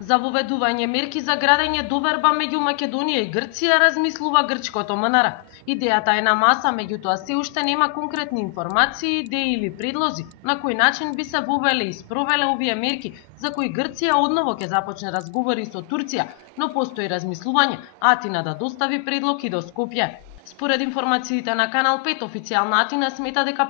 За воведување мерки за градење доверба меѓу Македонија и Грција размислува грчкото МНР. Идејата е на маса, меѓутоа се уште нема конкретни информации, идеи или предлози на кој начин би се вовеле и спровеле овие мерки, за кои Грција одново ќе започне разговори со Турција, но постои размислување Атина да достави предлог и до Скопје. Според информациите на Канал 5, официјална Атина смета дека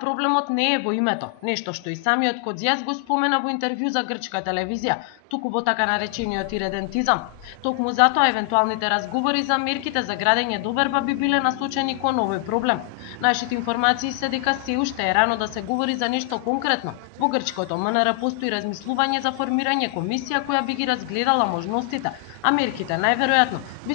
проблемот не е во името, нешто што и самиот Кодјас го спомена во интервју за грчка телевизија, туку во така наречениот иредентизам. Токму затоа евентуалните разговори за мерките за градење доверба би биле насочени кон овој проблем. Нашите информации се дека се уште е рано да се говори за нешто конкретно. Во грчкото МНР постои размислување за формирање комисија која би ги разгледала можностите, а мерките најверојатно би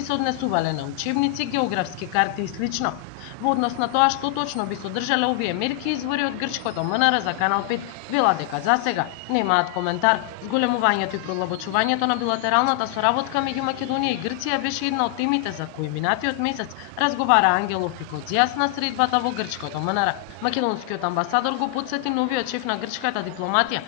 се однесувале на учебници, географски карти и слично. Во однос на тоа што точно би содржале овие мерки, извори од грчкото МНР за Канал 5 велат дека засега немаат коментар. Зголемувањето и продлабочувањето на билатералната соработка меѓу Македонија и Грција беше една од темите за кои минатиот месец разговара Ангелов и Кодјас на средбата во грчкото МНР. Македонскиот амбасадор го потсети новиот шеф на грчката дипломатија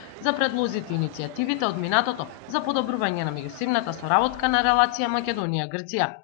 за предлозите и иницијативите од минатото за подобрување на меѓусебната соработка на релација Македонија-Грција.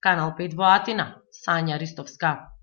Канал 5 во Атина, Сања Ристовска.